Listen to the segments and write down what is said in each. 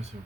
l'impression.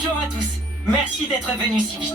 Bonjour à tous, merci d'être venus si vite.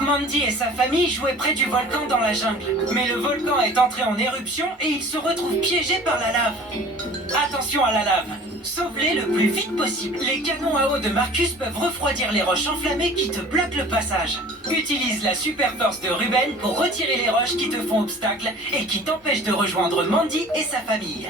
Mandy et sa famille jouaient près du volcan dans la jungle. Mais le volcan est entré en éruption et ils se retrouvent piégés par la lave. Attention à la lave, sauve-les le plus vite possible. Les canons à eau de Marcus peuvent refroidir les roches enflammées qui te bloquent le passage. Utilise la super force de Ruben pour retirer les roches qui te font obstacle et qui t'empêchent de rejoindre Mandy et sa famille.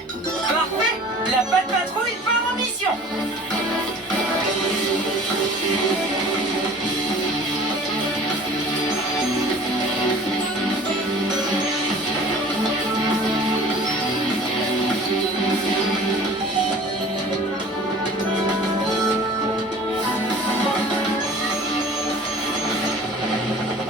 Parfait, la Pat Patrouille part en mission.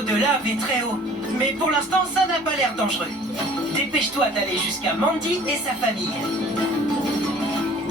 niveau de lave est très haut. Mais pour l'instant, ça n'a pas l'air dangereux. Dépêche-toi d'aller jusqu'à Mandy et sa famille.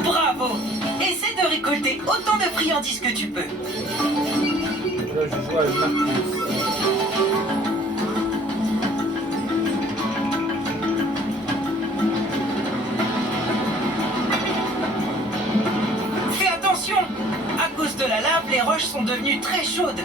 Bravo! Essaie de récolter autant de friandises que tu peux. Là, je joue avec Marcus. Fais attention! À cause de la lave, les roches sont devenues très chaudes.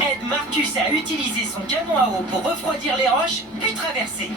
Aide Marcus à utiliser son canon à eau pour refroidir les roches, puis traverser.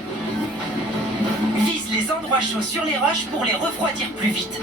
Vise les endroits chauds sur les roches pour les refroidir plus vite.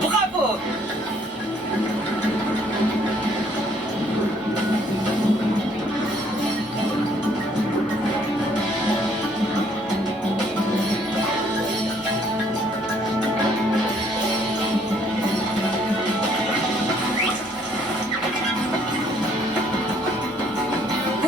Bravo!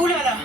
Ouh là là!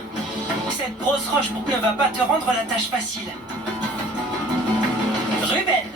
Cette grosse roche ne va pas te rendre la tâche facile. Ruben!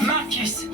Marcus!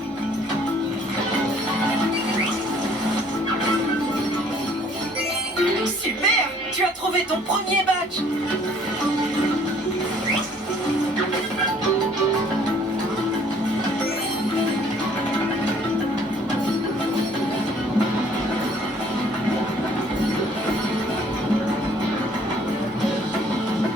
Super! Tu as trouvé ton premier badge!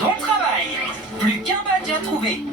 Bon travail! Plus qu'un badge à trouver.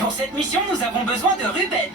Pour cette mission, nous avons besoin de Ruben.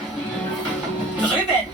Ruben!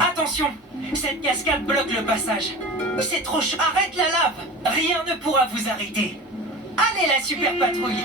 Attention! Cette cascade bloque le passage. C'est trop chaud. Arrête la lave! Rien ne pourra vous arrêter. Allez, la super patrouille!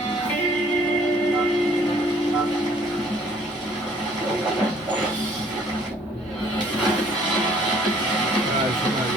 Ah, c'est mal.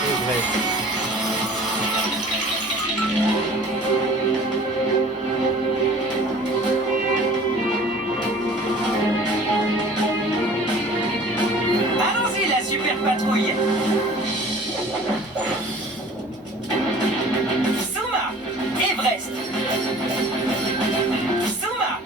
C'est vrai. Allons-y, la super patrouille! Zuma! Everest! Zuma!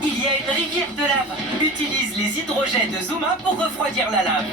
Il y a une rivière de lave. Utilise les hydrogènes de Zuma pour refroidir la lave.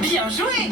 Bien joué!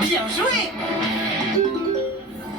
Bien joué!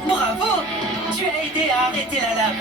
Bravo! Tu as aidé à arrêter la lave.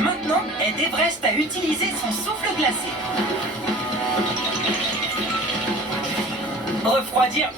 Maintenant, aide Everest à utiliser son souffle glacé. Refroidir.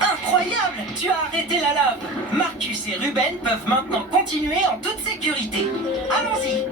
Incroyable! Tu as arrêté la lave. Marcus et Ruben peuvent maintenant continuer en toute sécurité. Allons-y!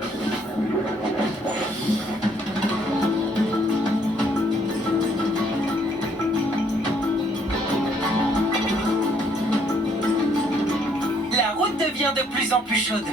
La route devient de plus en plus chaude.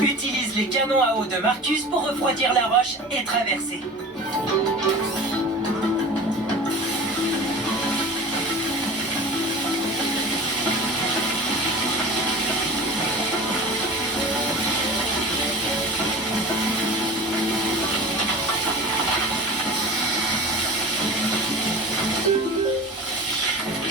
Utilise les canons à eau de Marcus pour refroidir la roche et traverser.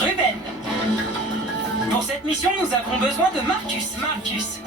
Ruben! Pour cette mission, nous avons besoin de Marcus. Marcus!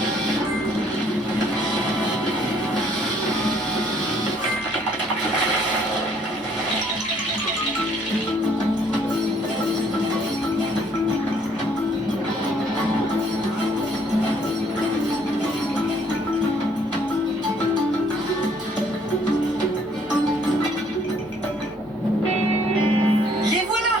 Les voilà!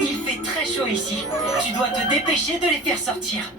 Il fait très chaud ici. Tu dois te dépêcher de les faire sortir.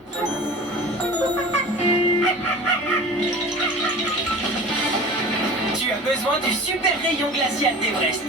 Tu as besoin du super rayon glacial d'Everest.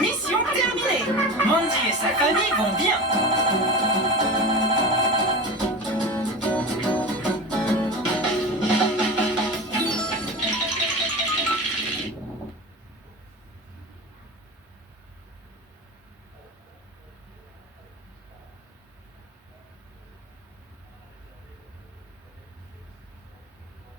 Mission terminée! Mandy et sa famille vont bien.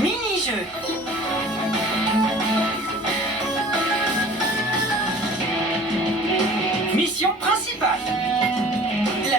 Mini-jeu. Mission principale.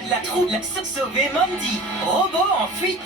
La troupe sauver Mandy, robot en fuite.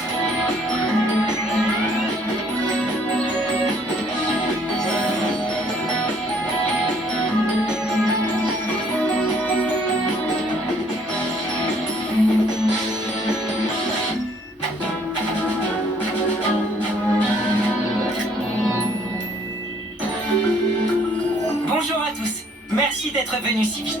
merci d'être venu si vite.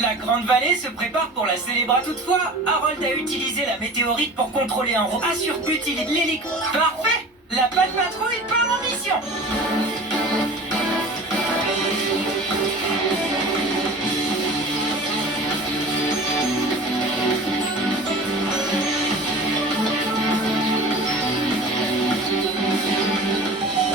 La Grande Vallée se prépare pour la célébrer toutefois. Harold a utilisé la météorite pour contrôler un robot. Assure utilise l'hélicoptère. Parfait! La Pat Patrouille part en mission!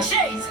Chase!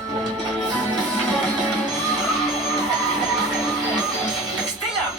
Stella!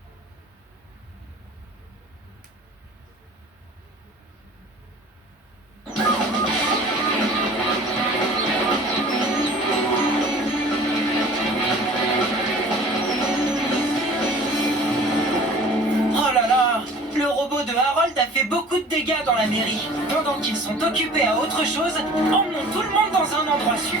Oh là là! Le robot de Harold a fait beaucoup de dégâts dans la mairie. Pendant qu'ils sont occupés à autre chose, emmenons tout le monde dans un endroit sûr.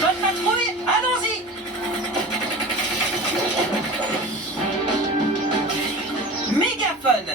Bonne patrouille, allons-y! Mégaphone!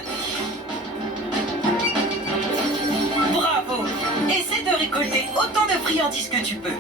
Bravo! Essaie de récolter autant de friandises que tu peux.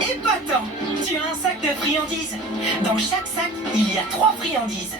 Épatant! Tu as un sac de friandises. Dans chaque sac, il y a 3 friandises.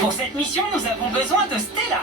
Pour cette mission, nous avons besoin de Stella.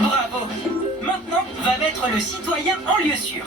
Bravo! Maintenant, va mettre le citoyen en lieu sûr.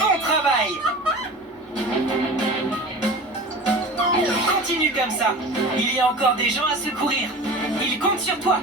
Bon travail! Continue comme ça. Il y a encore des gens à secourir. Ils comptent sur toi.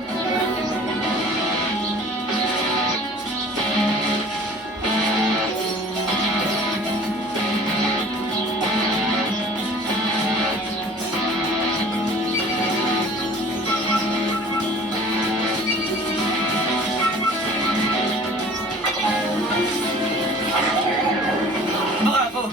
Bravo.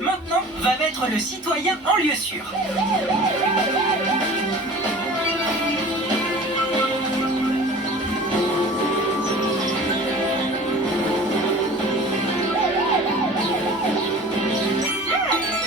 Maintenant, va mettre le citoyen en lieu sûr.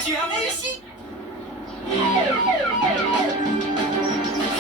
Tu as réussi.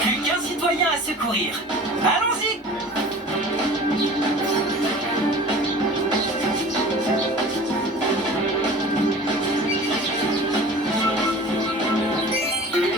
Plus qu'un citoyen à secourir. Allons-y.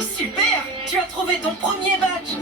Super! Tu as trouvé ton premier badge.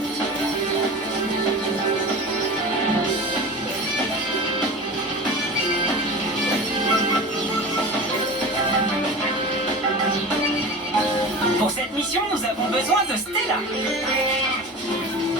Pour cette mission, nous avons besoin de Stella.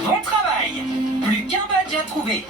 Bon travail! Plus qu'un badge à trouver.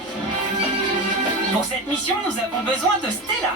Pour cette mission, nous avons besoin de Stella.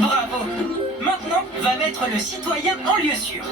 Bravo! Maintenant, va mettre le citoyen en lieu sûr.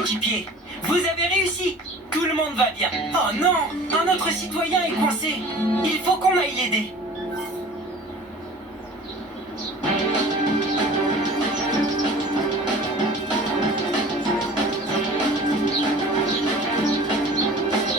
coéquipiers. Vous avez réussi. Tout le monde va bien. Oh non, un autre citoyen est coincé. Il faut qu'on aille l'aider.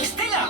Stella!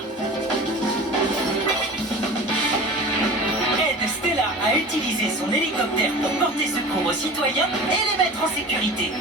Aide Stella à utiliser son hélicoptère pour porter secours aux citoyens et les mettre en sécurité.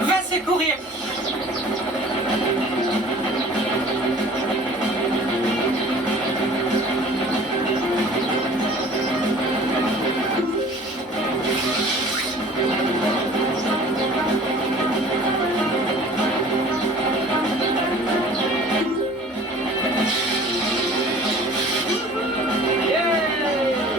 Va secourir.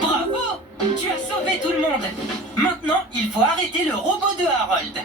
Bravo! Tu as sauvé tout le monde. Maintenant, il faut arrêter le robot de Harold.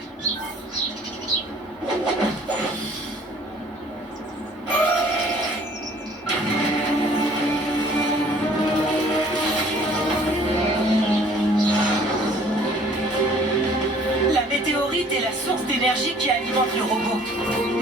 La météorite est la source d'énergie qui alimente le robot.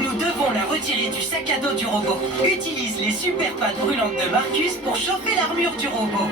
Nous devons la retirer du sac à dos du robot. Utilise les super pattes brûlantes de Marcus pour chauffer l'armure du robot.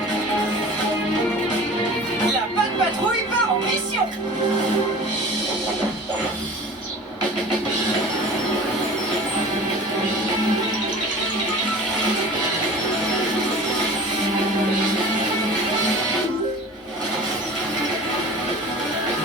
La patte patrouille part en mission.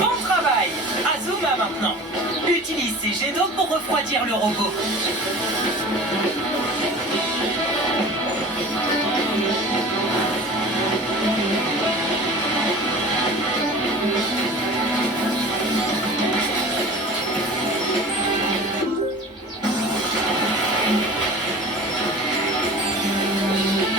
Bon travail! Azuma maintenant. Utilise ses jets d'eau pour refroidir le robot.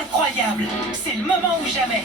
Incroyable! C'est le moment ou jamais.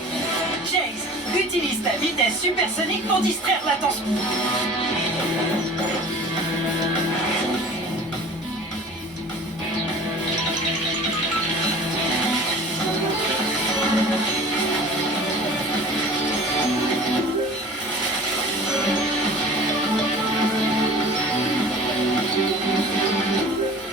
Chase, utilise ta vitesse supersonique pour distraire l'attention.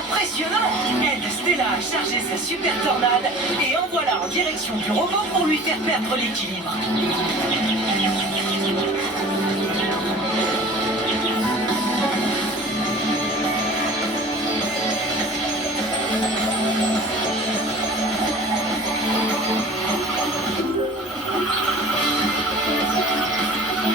Impressionnant! Aide Stella à charger sa super tornade et envoie-la en direction du robot pour lui faire perdre l'équilibre.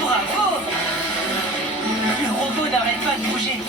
Bravo! Le robot n'arrête pas de bouger.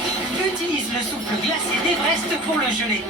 Utilise le souffle glacé d'Everest pour le geler.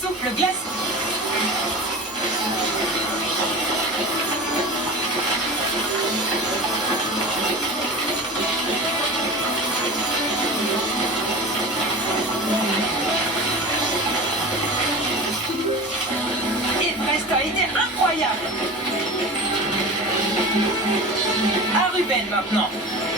Souffle glacé. Everest a été incroyable. À Ruben maintenant.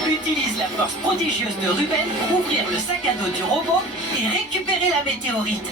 Utilise la force prodigieuse de Ruben pour ouvrir le sac à dos du robot et récupérer la météorite.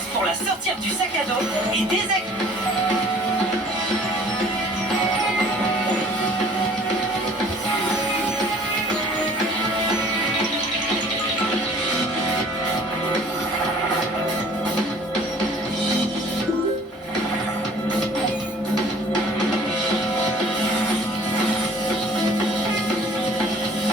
avance pour la sortir du sac à dos et désactiver.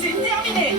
C'est terminé.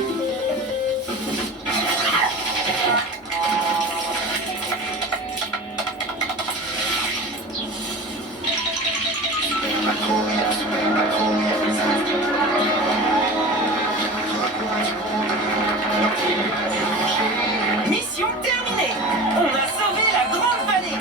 Mission terminée. On a sauvé la grande vallée.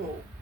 Oh.